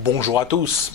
Bonjour à tous.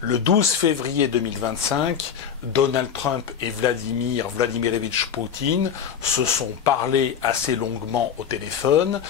Le 12 février 2025, Donald Trump et Vladimir Vladimirovitch Poutine se sont parlé assez longuement au téléphone.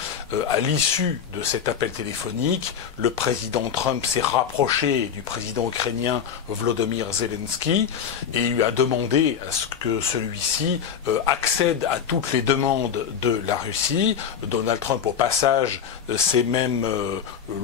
À l'issue de cet appel téléphonique, le président Trump s'est rapproché du président ukrainien Volodymyr Zelensky et lui a demandé à ce que celui-ci accède à toutes les demandes de la Russie. Donald Trump, au passage, s'est même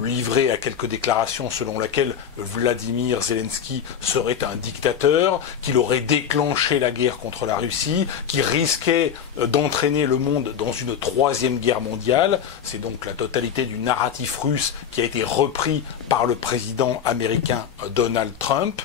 livré à quelques déclarations selon lesquelles Vladimir Zelensky serait un dictateur, qu'il aurait déclenché la guerre contre la Russie, qui risquait d'entraîner le monde dans une troisième guerre mondiale. C'est donc la totalité du narratif russe qui a été repris par le président américain Donald Trump.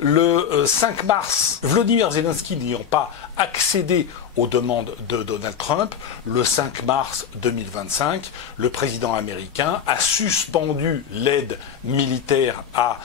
Le 5 mars, Volodymyr Zelensky n'ayant pas accédé aux demandes de Donald Trump, le 5 mars 2025, le président américain a suspendu l'aide militaire à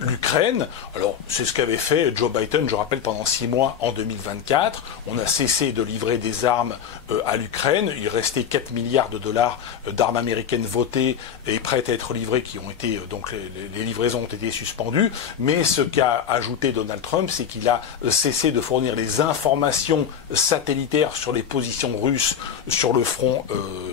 l'Ukraine. Alors, c'est ce qu'avait fait Joe Biden, je rappelle, pendant 6 mois en 2024. On a cessé de livrer des armes à l'Ukraine. Il restait 4 milliards de dollars d'armes américaines votées et prêtes à être livrées, qui ont été, donc les livraisons ont été suspendues. Mais ce qu'a ajouté Donald Trump, c'est qu'il a cessé de fournir les informations satellitaires sur les positions russes sur le front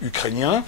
ukrainien.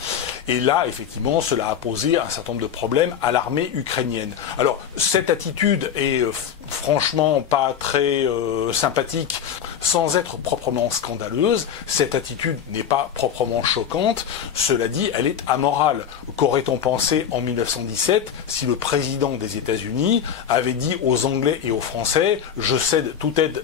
Et là, effectivement, cela a posé un certain nombre de problèmes à l'armée ukrainienne. Alors, cette attitude est franchement pas très sympathique, sans être proprement scandaleuse. Cette attitude n'est pas proprement choquante. Cela dit, elle est amorale. Qu'aurait-on pensé en 1917 si le président des États-Unis avait dit aux Anglais et aux Français « Je cède toute aide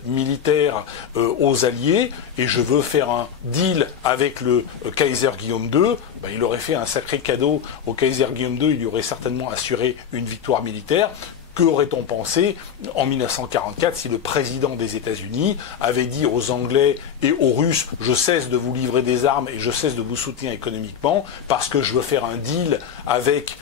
militaire aux Alliés et je veux faire un deal avec le Kaiser Guillaume II », il aurait fait un sacré cadeau au Kaiser Guillaume II, il lui aurait certainement assuré une victoire militaire. Que aurait-on pensé en 1944 si le président des États-Unis avait dit aux Anglais et aux Russes « Je cesse de vous livrer des armes et je cesse de vous soutenir économiquement parce que je veux faire un deal avec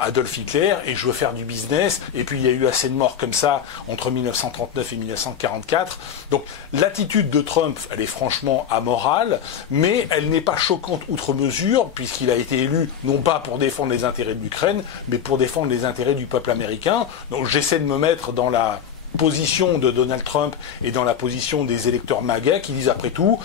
Adolf Hitler et je veux faire du business ». Et puis il y a eu assez de morts comme ça entre 1939 et 1944. Donc l'attitude de Trump, elle est franchement amorale, mais elle n'est pas choquante outre mesure puisqu'il a été élu non pas pour défendre les intérêts de l'Ukraine, mais pour défendre les intérêts du peuple américain. Donc j'essaie de me mettre dans la position de Donald Trump et dans la position des électeurs MAGA qui disent après tout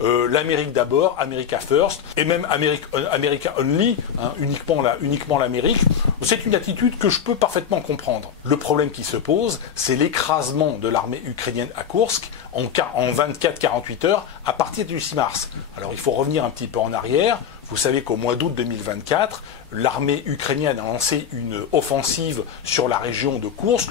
l'Amérique d'abord, America first, et même America only, uniquement l'Amérique. C'est une attitude que je peux parfaitement comprendre. Le problème qui se pose, c'est l'écrasement de l'armée ukrainienne à Koursk en 24-48 heures à partir du 6 mars. Alors il faut revenir un petit peu en arrière. Vous savez qu'au mois d'août 2024, l'armée ukrainienne a lancé une offensive sur la région de Koursk,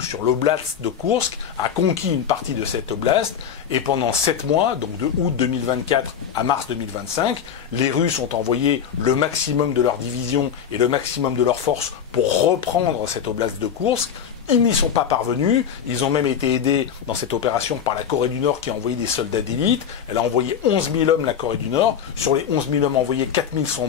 sur l'oblast de Koursk, a conquis une partie de cette oblast, et pendant 7 mois, donc de août 2024 à mars 2025, les Russes ont envoyé le maximum de leurs divisions et le maximum de leurs forces pour reprendre cette oblast de Koursk. Ils n'y sont pas parvenus, ils ont même été aidés dans cette opération par la Corée du Nord qui a envoyé des soldats d'élite. Elle a envoyé 11 000 hommes, la Corée du Nord. Sur les 11 000 hommes envoyés, 4 000 sont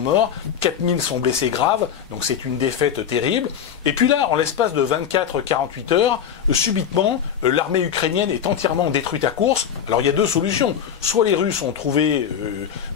morts, 4 000 sont blessés graves, donc c'est une défaite terrible. Et puis là, en l'espace de 24-48 heures, subitement, l'armée ukrainienne est entièrement détruite à Koursk. Alors il y a deux solutions. Soit les Russes ont trouvé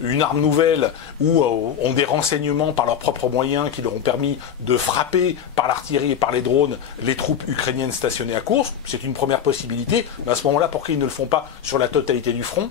une arme nouvelle ou ont des renseignements par leurs propres moyens qui leur ont permis de frapper par l'artillerie et par les drones les troupes ukrainiennes stationnées à Koursk. C'est une première possibilité. Mais à ce moment-là, pourquoi ils ne le font pas sur la totalité du front ?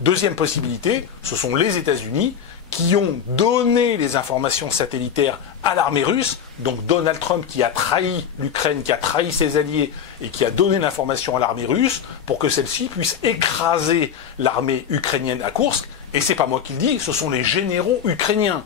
Deuxième possibilité, ce sont les États-Unis qui ont donné les informations satellitaires à l'armée russe, donc Donald Trump qui a trahi l'Ukraine, qui a trahi ses alliés et qui a donné l'information à l'armée russe pour que celle-ci puisse écraser l'armée ukrainienne à Koursk. Et c'est pas moi qui le dis, ce sont les généraux ukrainiens.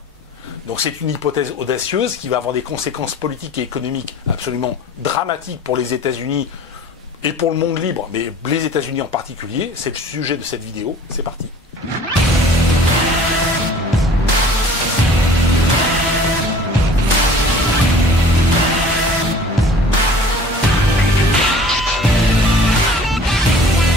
Donc c'est une hypothèse audacieuse qui va avoir des conséquences politiques et économiques absolument dramatiques pour les États-Unis et pour le monde libre, mais les États-Unis en particulier. C'est le sujet de cette vidéo. C'est parti.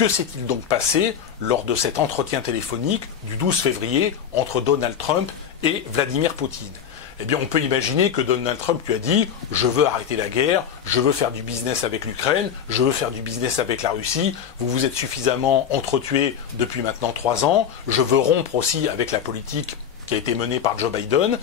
Que s'est-il donc passé lors de cet entretien téléphonique du 12 février entre Donald Trump et Vladimir Poutine? Eh bien, on peut imaginer que Donald Trump lui a dit « Je veux arrêter la guerre, je veux faire du business avec l'Ukraine, je veux faire du business avec la Russie, vous vous êtes suffisamment entretués depuis maintenant 3 ans, je veux rompre aussi avec la politique qui a été menée par Joe Biden,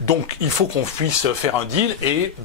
donc il faut qu'on puisse faire un deal et...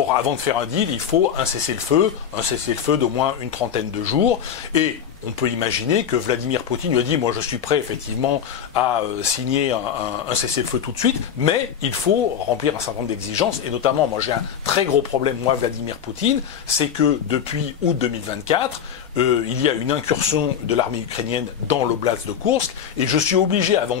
avant de faire un deal, il faut un cessez-le-feu d'au moins une trentaine de jours. Et on peut imaginer que Vladimir Poutine lui a dit « Moi, je suis prêt effectivement à signer un cessez-le-feu tout de suite, mais il faut remplir un certain nombre d'exigences. » Et notamment, moi, j'ai un très gros problème, moi, Vladimir Poutine, c'est que depuis août 2024, il y a une incursion de l'armée ukrainienne dans l'oblast de Koursk, et je suis obligé, avant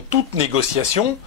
toute négociation,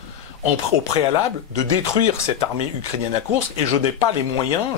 au préalable, de détruire cette armée ukrainienne à Koursk, et je n'ai pas les moyens,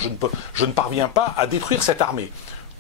je ne parviens pas à détruire cette armée.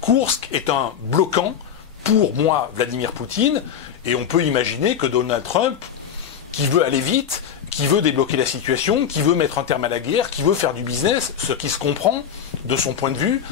Koursk est un bloquant pour moi, Vladimir Poutine, et on peut imaginer que Donald Trump, qui veut aller vite, qui veut débloquer la situation, qui veut mettre un terme à la guerre, qui veut faire du business, ce qui se comprend de son point de vue,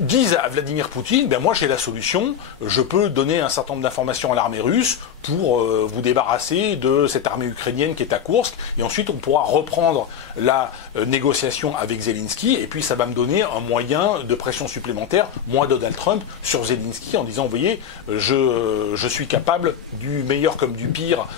disent à Vladimir Poutine, ben moi j'ai la solution, je peux donner un certain nombre d'informations à l'armée russe pour vous débarrasser de cette armée ukrainienne qui est à Koursk, et ensuite on pourra reprendre la négociation avec Zelensky, et puis ça va me donner un moyen de pression supplémentaire, moi Donald Trump, sur Zelensky, en disant, vous voyez, je suis capable du meilleur comme du pire,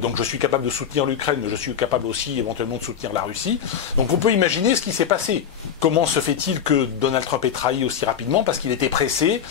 donc je suis capable de soutenir l'Ukraine, mais je suis capable aussi éventuellement de soutenir la Russie. Donc on peut imaginer ce qui s'est passé. Comment se fait-il que Donald Trump ait trahi aussi rapidement? Parce qu'il était pressé.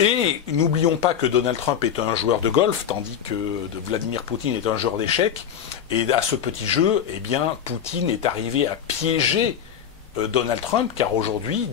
Et n'oublions pas que Donald Trump est un joueur de golf, tandis que Vladimir Poutine est un joueur d'échecs. Et à ce petit jeu, eh bien, Poutine est arrivé à piéger Donald Trump, car aujourd'hui,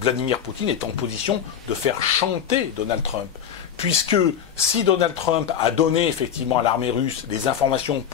Vladimir Poutine est en position de faire chanter Donald Trump. Puisque si Donald Trump a donné effectivement à l'armée russe des informations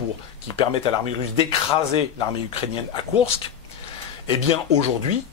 qui permettent à l'armée russe d'écraser l'armée ukrainienne à Koursk, eh bien aujourd'hui,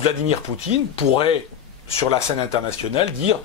Vladimir Poutine pourrait, sur la scène internationale, dire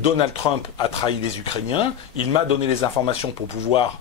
Donald Trump a trahi les Ukrainiens, il m'a donné les informations pour pouvoir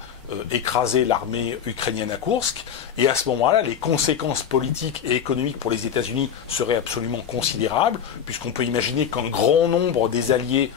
écraser l'armée ukrainienne à Koursk, et à ce moment-là, les conséquences politiques et économiques pour les États-Unis seraient absolument considérables, puisqu'on peut imaginer qu'un grand nombre des alliés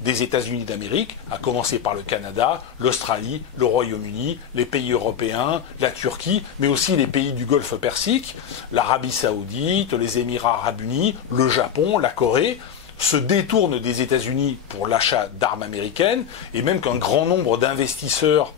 des États-Unis d'Amérique, à commencer par le Canada, l'Australie, le Royaume-Uni, les pays européens, la Turquie, mais aussi les pays du Golfe Persique, l'Arabie Saoudite, les Émirats Arabes Unis, le Japon, la Corée, se détournent des États-Unis pour l'achat d'armes américaines, et même qu'un grand nombre d'investisseurs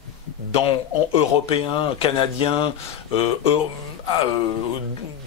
européens, canadiens,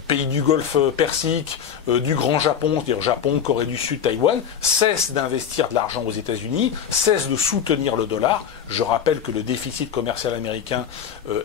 pays du Golfe Persique, du Grand Japon, c'est-à-dire Japon, Corée du Sud, Taïwan, cessent d'investir de l'argent aux États-Unis, cessent de soutenir le dollar. Je rappelle que le déficit commercial américain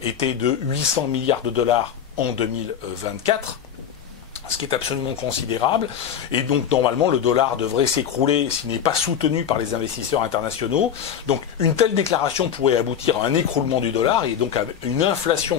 était de 800 milliards de dollars en 2024. Ce qui est absolument considérable, et donc normalement le dollar devrait s'écrouler s'il n'est pas soutenu par les investisseurs internationaux. Donc une telle déclaration pourrait aboutir à un écroulement du dollar et donc à une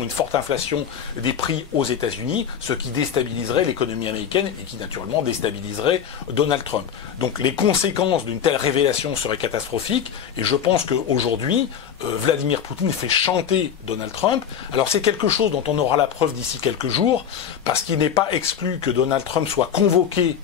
forte inflation des prix aux États-Unis, ce qui déstabiliserait l'économie américaine et qui naturellement déstabiliserait Donald Trump. Donc les conséquences d'une telle révélation seraient catastrophiques, et je pense qu'aujourd'hui, Vladimir Poutine fait chanter Donald Trump. Alors c'est quelque chose dont on aura la preuve d'ici quelques jours, parce qu'il n'est pas exclu que Donald Trump soit convoqué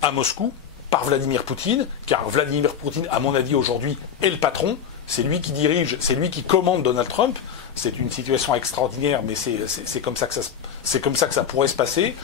à Moscou par Vladimir Poutine, car Vladimir Poutine, à mon avis, aujourd'hui, est le patron. C'est lui qui dirige, c'est lui qui commande Donald Trump. C'est une situation extraordinaire, mais c'est comme ça que ça pourrait se passer.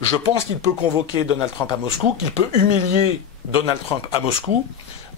Je pense qu'il peut convoquer Donald Trump à Moscou, qu'il peut humilier Donald Trump à Moscou,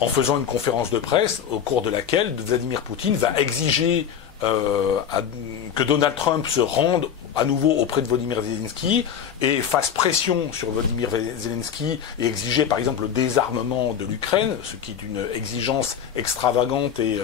en faisant une conférence de presse au cours de laquelle Vladimir Poutine va exiger que Donald Trump se rende à nouveau auprès de Volodymyr Zelensky et fasse pression sur Volodymyr Zelensky et exiger par exemple le désarmement de l'Ukraine, ce qui est une exigence extravagante et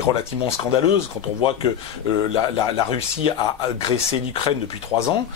relativement scandaleuse quand on voit que la Russie a agressé l'Ukraine depuis 3 ans.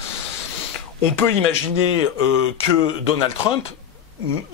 On peut imaginer que Donald Trump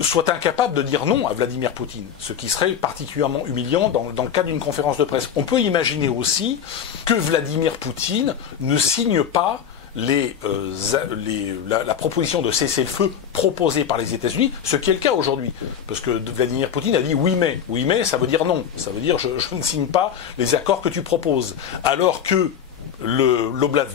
soit incapable de dire non à Vladimir Poutine, ce qui serait particulièrement humiliant dans le cadre d'une conférence de presse. On peut imaginer aussi que Vladimir Poutine ne signe pas la proposition de cessez-le-feu proposée par les États-Unis, ce qui est le cas aujourd'hui. Parce que Vladimir Poutine a dit oui mais. Oui mais, ça veut dire non. Ça veut dire je ne signe pas les accords que tu proposes. Alors que l'oblast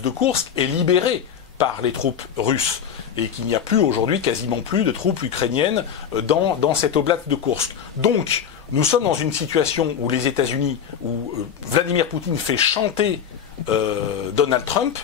de Koursk est libéré par les troupes russes. et qu'il n'y a plus aujourd'hui quasiment plus de troupes ukrainiennes dans cette oblast de Koursk. Donc, nous sommes dans une situation où les États-Unis, où Vladimir Poutine fait chanter Donald Trump,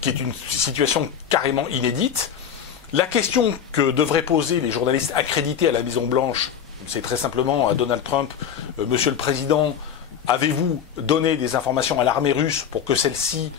qui est une situation carrément inédite. La question que devraient poser les journalistes accrédités à la Maison-Blanche, c'est très simplement à Donald Trump, Monsieur le Président, avez-vous donné des informations à l'armée russe pour que celle-ci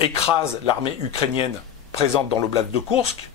écrase l'armée ukrainienne présente dans l'oblast de Koursk?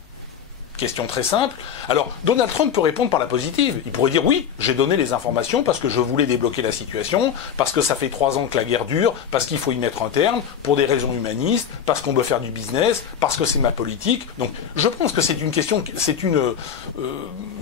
Question très simple. Alors, Donald Trump peut répondre par la positive. Il pourrait dire oui, j'ai donné les informations parce que je voulais débloquer la situation, parce que ça fait 3 ans que la guerre dure, parce qu'il faut y mettre un terme, pour des raisons humanistes, parce qu'on veut faire du business, parce que c'est ma politique. Donc, je pense que c'est une question,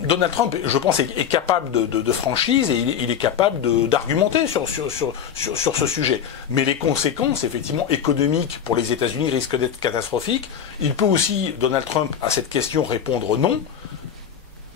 Donald Trump, je pense, est capable de franchise et il est capable d'argumenter sur ce sujet. Mais les conséquences, effectivement, économiques pour les États-Unis risquent d'être catastrophiques. Il peut aussi, Donald Trump, à cette question, répondre non,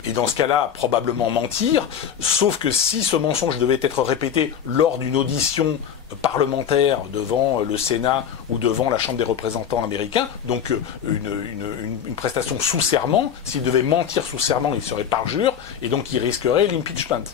et dans ce cas-là, probablement mentir, sauf que si ce mensonge devait être répété lors d'une audition parlementaire devant le Sénat ou devant la Chambre des représentants américains, donc une prestation sous serment, s'il devait mentir sous serment, il serait parjure, et donc il risquerait l'impeachment.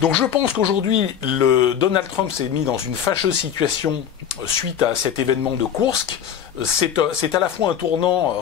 Donc je pense qu'aujourd'hui, Donald Trump s'est mis dans une fâcheuse situation suite à cet événement de Koursk. C'est à la fois un tournant.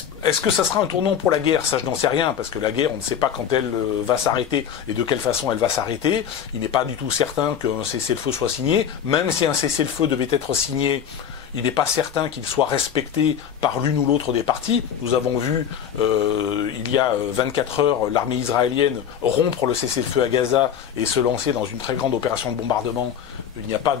Est-ce que ça sera un tournant pour la guerre? Ça, je n'en sais rien, parce que la guerre, on ne sait pas quand elle va s'arrêter et de quelle façon elle va s'arrêter. Il n'est pas du tout certain qu'un cessez-le-feu soit signé. Même si un cessez-le-feu devait être signé, il n'est pas certain qu'il soit respecté par l'une ou l'autre des parties. Nous avons vu, il y a 24 heures, l'armée israélienne rompre le cessez-le-feu à Gaza et se lancer dans une très grande opération de bombardement. Il n'y a pas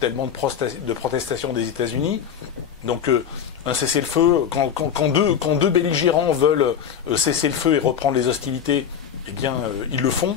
tellement de protestation des États-Unis. Donc, un cessez-le-feu, quand deux belligérants veulent cesser le feu et reprendre les hostilités, eh bien, ils le font.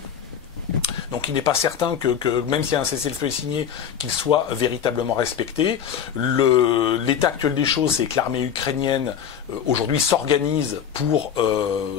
Donc il n'est pas certain que même s'il y a un cessez-le-feu signé, qu'il soit véritablement respecté. L'état actuel des choses, c'est que l'armée ukrainienne aujourd'hui s'organise pour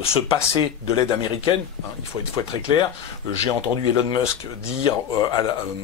se passer de l'aide américaine. Il faut être très clair. J'ai entendu Elon Musk dire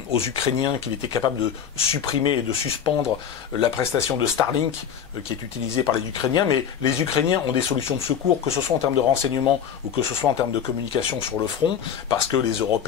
aux Ukrainiens qu'il était capable de supprimer et de suspendre la prestation de Starlink qui est utilisée par les Ukrainiens. Mais les Ukrainiens ont des solutions de secours, que ce soit en termes de renseignement ou que ce soit en termes de communication sur le front, parce que les Européens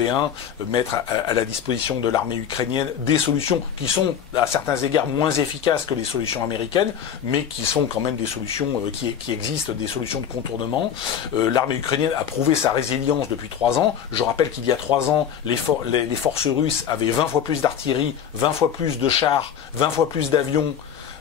mettent à la disposition de l'armée ukrainienne des solutions qui sont à certains égards moins efficaces que les solutions américaines, mais qui sont quand même des solutions qui existent, des solutions de contournement. L'armée ukrainienne a prouvé sa résilience depuis 3 ans. Je rappelle qu'il y a 3 ans, les forces russes avaient 20 fois plus d'artillerie, 20 fois plus de chars, 20 fois plus d'avions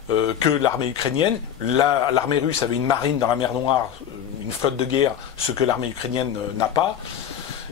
que l'armée ukrainienne. L'armée russe avait une marine dans la mer Noire, une flotte de guerre, ce que l'armée ukrainienne n'a pas.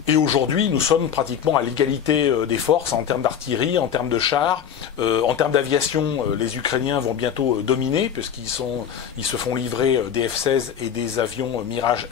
Et aujourd'hui, nous sommes pratiquement à l'égalité des forces en termes d'artillerie, en termes de chars, en termes d'aviation. Les Ukrainiens vont bientôt dominer puisqu'ils se font livrer des F-16 et des avions Mirage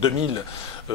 2000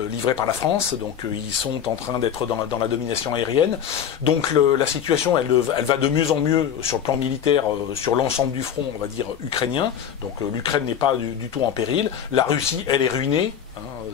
livrés par la France. Donc ils sont en train d'être dans la domination aérienne. Donc la situation, elle va de mieux en mieux sur le plan militaire, sur l'ensemble du front, on va dire, ukrainien. Donc l'Ukraine n'est pas du tout en péril. La Russie, elle est ruinée.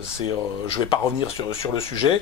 Je ne vais pas revenir sur le sujet.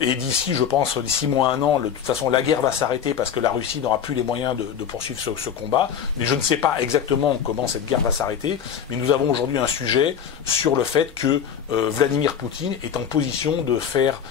Et d'ici, je pense, d'ici moins 1 an, de toute façon, la guerre va s'arrêter parce que la Russie n'aura plus les moyens de poursuivre ce combat. Mais je ne sais pas exactement comment cette guerre va s'arrêter. Mais nous avons aujourd'hui un sujet sur le fait que Vladimir Poutine est en position de faire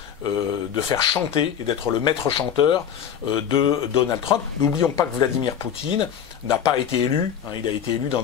chanter et d'être le maître chanteur de Donald Trump. N'oublions pas que Vladimir Poutine n'a pas été élu. Il a été élu dans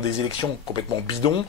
des élections complètement bidons.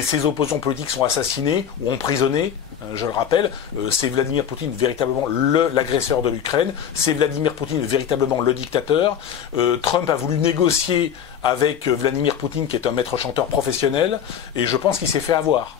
Ses opposants politiques sont assassinés ou emprisonnés. Je le rappelle, c'est Vladimir Poutine véritablement l'agresseur de l'Ukraine, c'est Vladimir Poutine véritablement le dictateur. Trump a voulu négocier avec Vladimir Poutine, qui est un maître chanteur professionnel, et je pense qu'il s'est fait avoir,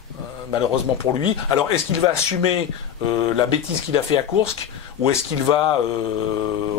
malheureusement pour lui. Alors, est-ce qu'il va assumer la bêtise qu'il a fait à Koursk, ou est-ce qu'il va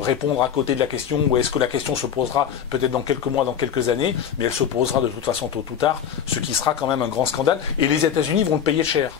répondre à côté de la question, ou est-ce que la question se posera peut-être dans quelques mois, dans quelques années, mais elle se posera de toute façon tôt ou tard, ce qui sera quand même un grand scandale, et les États-Unis vont le payer cher.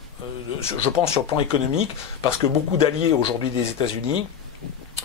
Je pense sur le plan économique, parce que beaucoup d'alliés aujourd'hui des États-Unis,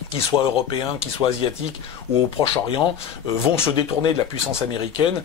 qu'ils soient européens, qu'ils soient asiatiques ou au Proche-Orient, vont se détourner de la puissance américaine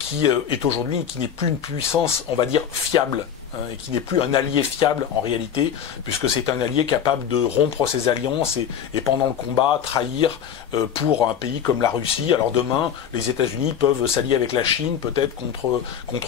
qui est aujourd'hui, qui n'est plus une puissance, on va dire, fiable. et qui n'est plus un allié fiable en réalité, puisque c'est un allié capable de rompre ses alliances et pendant le combat trahir pour un pays comme la Russie. Alors demain, les États-Unis peuvent s'allier avec la Chine, peut-être contre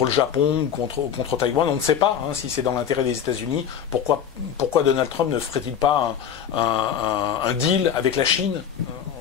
le Japon, contre Taïwan. On ne sait pas si c'est dans l'intérêt des États-Unis. Pourquoi Donald Trump ne ferait-il pas un deal avec la Chine?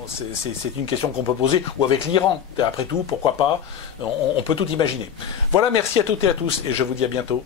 C'est une question qu'on peut poser, ou avec l'Iran. Après tout, pourquoi pas? On peut tout imaginer. Voilà, merci à toutes et à tous, et je vous dis à bientôt.